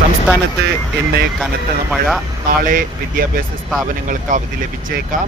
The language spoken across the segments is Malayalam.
സംസ്ഥാനത്ത് ഇന്ന് കനത്ത മഴ. നാളെ വിദ്യാഭ്യാസ സ്ഥാപനങ്ങൾക്ക് അവധി ലഭിച്ചേക്കാം.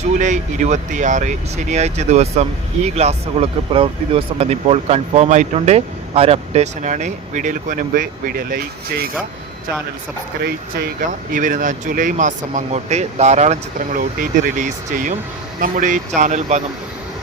ജൂലൈ 26 ശനിയാഴ്ച ദിവസം ഈ ക്ലാസ്സുകൾക്ക് പ്രവൃത്തി ദിവസം വന്നിപ്പോൾ കൺഫേം ആയിട്ടുണ്ട്. ആ ഒരു അപ്ഡേഷനാണ്. വീഡിയോയിലേക്ക് മുൻപ് വീഡിയോ ലൈക്ക് ചെയ്യുക, ചാനൽ സബ്സ്ക്രൈബ് ചെയ്യുക. ഈ വരുന്ന ജൂലൈ മാസം അങ്ങോട്ട് ധാരാളം ചിത്രങ്ങൾ OTT റിലീസ് ചെയ്യും. നമ്മുടെ ഈ ചാനൽ ഭാഗം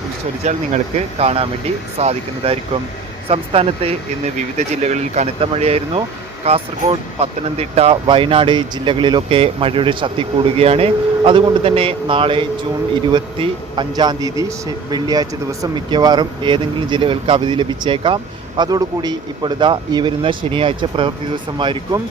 പരിശോധിച്ചാൽ നിങ്ങൾക്ക് കാണാൻ വേണ്ടി സാധിക്കുന്നതായിരിക്കും. സംസ്ഥാനത്ത് ഇന്ന് വിവിധ ജില്ലകളിൽ കനത്ത മഴയായിരുന്നു. കാസർഗോഡ്, പത്തനംതിട്ട, വയനാട് ജില്ലകളിലൊക്കെ മഴയുടെ ശക്തി കൂടുകയാണ്. അതുകൊണ്ട് തന്നെ നാളെ ജൂൺ 25 വെള്ളിയാഴ്ച ദിവസം മിക്കവാറും ഏതെങ്കിലും ജില്ലകൾക്ക് അവധി ലഭിച്ചേക്കാം. അതോടുകൂടി ഇപ്പോഴത്തെ ഈ വരുന്ന ശനിയാഴ്ച പ്രവൃത്തി ദിവസമായിരിക്കും.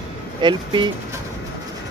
LP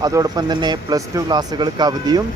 അതോടൊപ്പം തന്നെ +2 ക്ലാസ്സുകൾക്ക് അവധിയും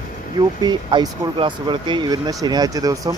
UP ഹൈസ്കൂൾ ക്ലാസ്സുകൾക്ക് ഈ വരുന്ന ശനിയാഴ്ച ദിവസം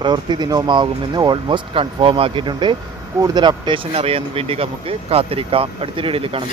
പ്രവൃത്തി ദിനവുമാകുമെന്ന് ഓൾമോസ്റ്റ് കൺഫേം ആക്കിയിട്ടുണ്ട്. കൂടുതൽ അപ്ഡേഷൻ അറിയാൻ വേണ്ടി നമുക്ക് കാത്തിരിക്കാം. അടുത്തൊരു വീഡിയോയിൽ കാണാം.